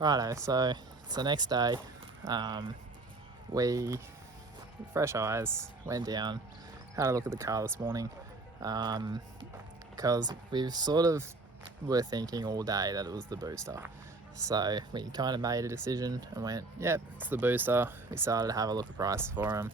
Righto, so it's the next day. We, fresh eyes, went down, had a look at the car this morning, because we sort of were thinking all day that it was the booster. So we kind of made a decision and went, yep, it's the booster. We started to have a look at prices for them,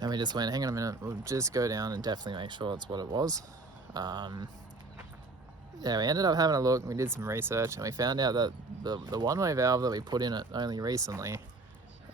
and we just went, hang on a minute, we'll just go down and definitely make sure it's what it was. Yeah, we ended up having a look and we did some research and we found out that the one-way valve that we put in it only recently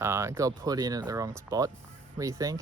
got put in at the wrong spot, we think.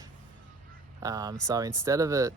So instead of it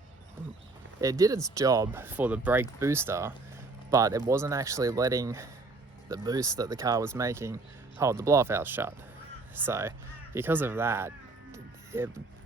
did its job for the brake booster, but it wasn't actually letting the boost that the car was making hold the blow-off valve shut. So because of that,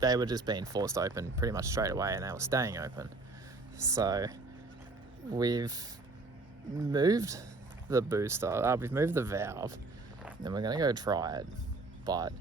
they were just being forced open pretty much straight away and they were staying open. So we've moved the booster, we've moved the valve, and we're gonna go try it. But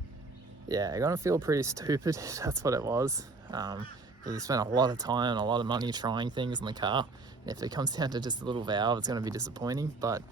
yeah, you're gonna feel pretty stupid if that's what it was, because we spent a lot of time and a lot of money trying things in the car. And if it comes down to just a little valve, it's gonna be disappointing, but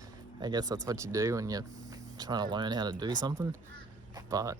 I guess that's what you do when you're trying to learn how to do something. But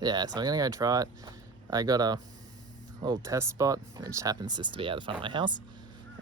yeah, so we're gonna go try it. I got a little test spot which happens just to be out the front of my house,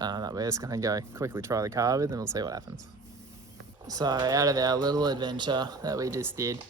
that we're just going to go quickly try the car with and we'll see what happens. So out of our little adventure that we just did,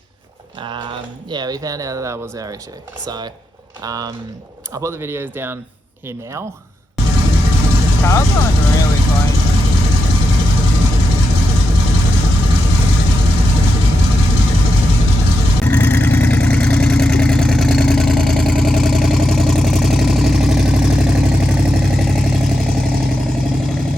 yeah, we found out that was our issue. So I'll put the videos down here now. Car's going really close.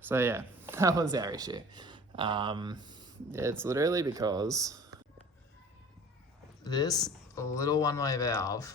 So yeah, that was our issue. It's literally because this little one-way valve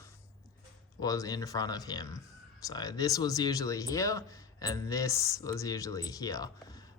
was in front of him. So this was usually here and this was usually here.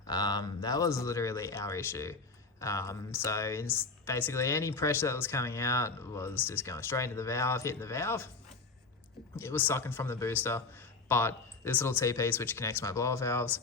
That was literally our issue. So basically any pressure that was coming out was just going straight into the valve, hitting the valve. It was sucking from the booster, but this little T-piece which connects my blower valves,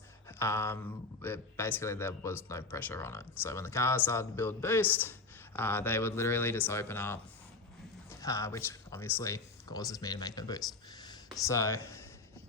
basically there was no pressure on it. So when the car started to build boost, they would literally just open up, which obviously causes me to make no boost. So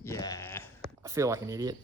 yeah, I feel like an idiot.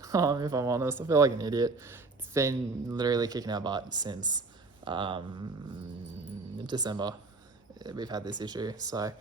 If I'm honest, I feel like an idiot. It's been literally kicking our butt since December. We've had this issue, so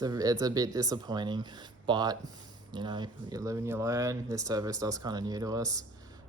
it's a bit disappointing, but you know, you live and you learn. This turbo stuff's kind of new to us.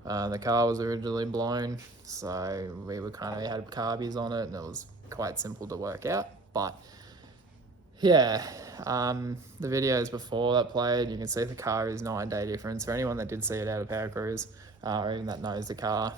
The car was originally blown, so we had carbies on it and it was quite simple to work out. But yeah, the videos before that played, you can see the car is 9-day difference. For anyone that did see it out of Power Cruise, or even that knows the car,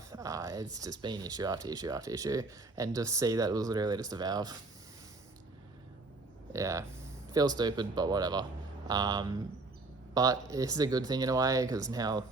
it's just been issue after issue after issue. And to see that it was literally just a valve, yeah, feels stupid, but whatever. But it's a good thing in a way, because now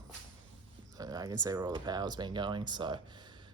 I can see where all the power's been going. So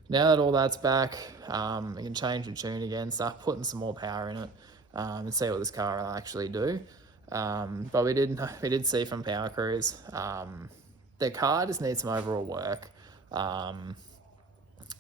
now that all that's back, we can change the tune again, start putting some more power in it, and see what this car will actually do. But we did see from Power Cruise, the car just needs some overall work.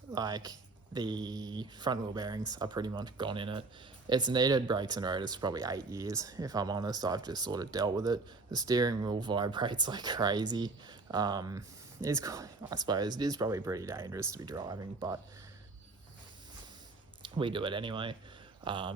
Like the front wheel bearings are pretty much gone in it. It's needed brakes and rotors for probably 8 years, if I'm honest. I've just sort of dealt with it. The steering wheel vibrates like crazy. I suppose it is probably pretty dangerous to be driving, but we do it anyway.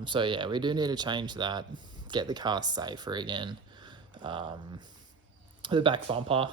So yeah, we do need to change that, get the car safer again. The back bumper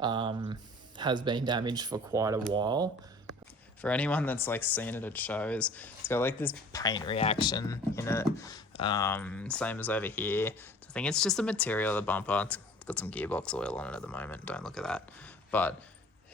has been damaged for quite a while. For anyone that's like seen it at shows, it's got like this paint reaction in it, same as over here. I think it's just the material of the bumper. It's got some gearbox oil on it at the moment. Don't look at that. But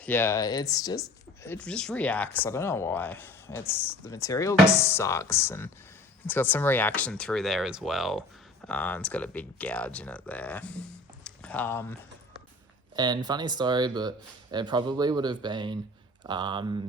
yeah, it just reacts. I don't know why. The material just sucks, and it's got some reaction through there as well. It's got a big gouge in it there. And funny story, but it probably would have been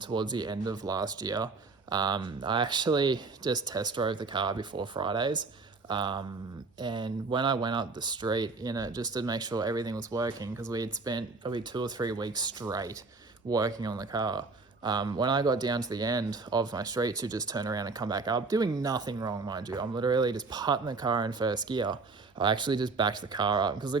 towards the end of last year. I actually just test drove the car before Fridays. And when I went up the street in it, just to make sure everything was working, because we had spent probably 2 or 3 weeks straight working on the car. When I got down to the end of my street to just turn around and come back up, doing nothing wrong, mind you, I'm literally just putting the car in first gear. I actually just backed the car up because the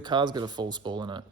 car's got a full spool in it.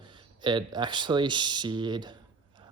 It actually sheared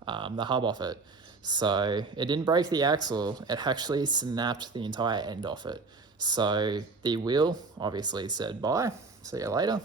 the hub off it. So it didn't break the axle, it actually snapped the entire end off it. So the wheel obviously said bye, see you later,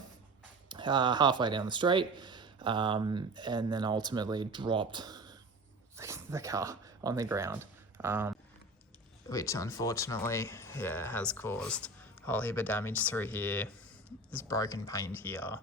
halfway down the straight, and then ultimately dropped the car on the ground, which unfortunately, has caused a whole heap of damage through here. There's broken paint here,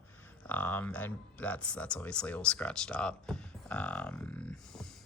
and that's obviously all scratched up.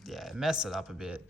It messed it up a bit.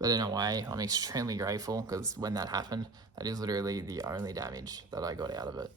But in a way, I'm extremely grateful, because when that happened, that is literally the only damage that I got out of it.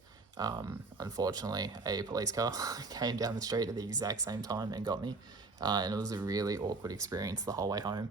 Unfortunately, a police car came down the street at the exact same time and got me. And it was a really awkward experience the whole way home,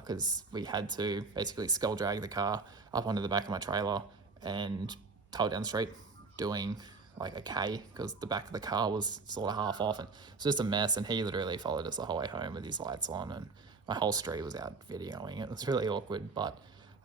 because we had to basically skull drag the car up onto the back of my trailer and tow it down the street, doing like a K, because the back of the car was sort of half off, and it's just a mess. And he literally followed us the whole way home with his lights on, and my whole street was out videoing. It was really awkward, but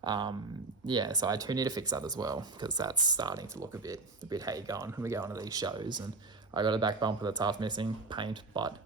so I do need to fix that as well, because that's starting to look a bit how you going when we go onto these shows. And I got a back bumper that's half missing paint, but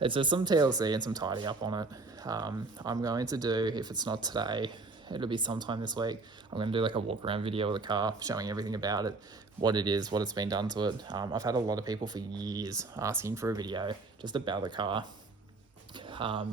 it's just some TLC and some tidy up on it. I'm going to do, if it's not today, it'll be sometime this week, I'm going to do like a walk around video of the car, showing everything about it, what it is, what it's been done to it. I've had a lot of people for years asking for a video just about the car,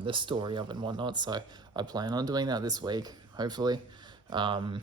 the story of it and whatnot, so I plan on doing that this week, hopefully. But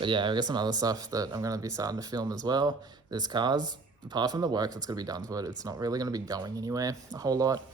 yeah, I've got some other stuff that I'm going to be starting to film as well. This car's, apart from the work that's going to be done to it, it's not really going to be going anywhere a whole lot.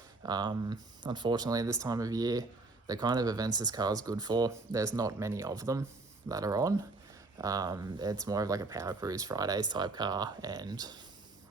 Unfortunately, this time of year, the kind of events this car is good for, there's not many of them that are on. It's more of like a Power Cruise Fridays type car, and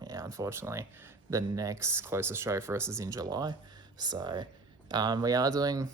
unfortunately, the next closest show for us is in July. So we're going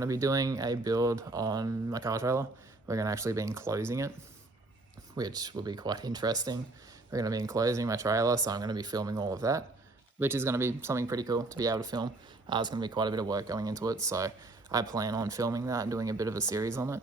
to be doing a build on my car trailer. We're going to actually be enclosing it, which will be quite interesting. We're going to be enclosing my trailer, so I'm going to be filming all of that, which is going to be something pretty cool to be able to film. There's going to be quite a bit of work going into it, so I plan on filming that and doing a bit of a series on it.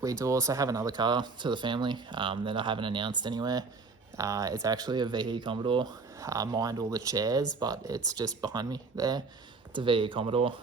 We do also have another car to the family that I haven't announced anywhere. It's actually a VE Commodore. Mind all the chairs, but it's just behind me there. It's a VE Commodore.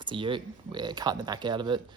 It's a ute. We're cutting the back out of it.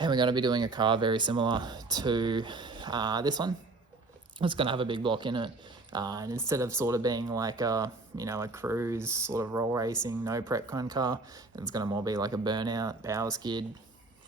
And we're going to be doing a car very similar to this one. It's going to have a big block in it. And instead of sort of being like a cruise, sort of roll racing, no prep kind of car, it's going to more be like a burnout, power skid,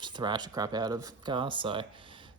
thrash the crap out of car. So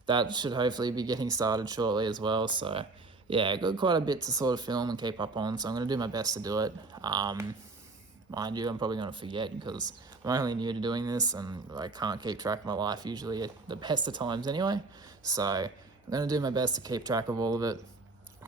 that should hopefully be getting started shortly as well. So yeah, got quite a bit to sort of film and keep up on. So I'm going to do my best to do it. Mind you, I'm probably going to forget, because I'm only new to doing this and I can't keep track of my life usually at the best of times anyway. So I'm going to do my best to keep track of all of it.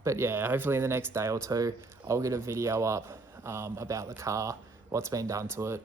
But yeah, hopefully in the next day or two, I'll get a video up about the car, what's been done to it,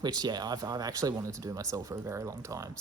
which I've actually wanted to do myself for a very long time.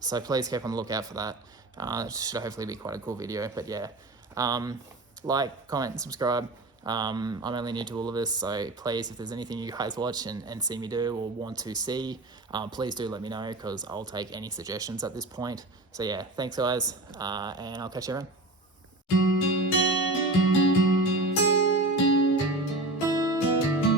So please keep on the lookout for that. It should hopefully be quite a cool video. But yeah, like, comment, and subscribe. I'm only new to all of this, so please, if there's anything you guys watch and see me do or want to see, please do let me know, because I'll take any suggestions at this point. So yeah, thanks guys, and I'll catch you around.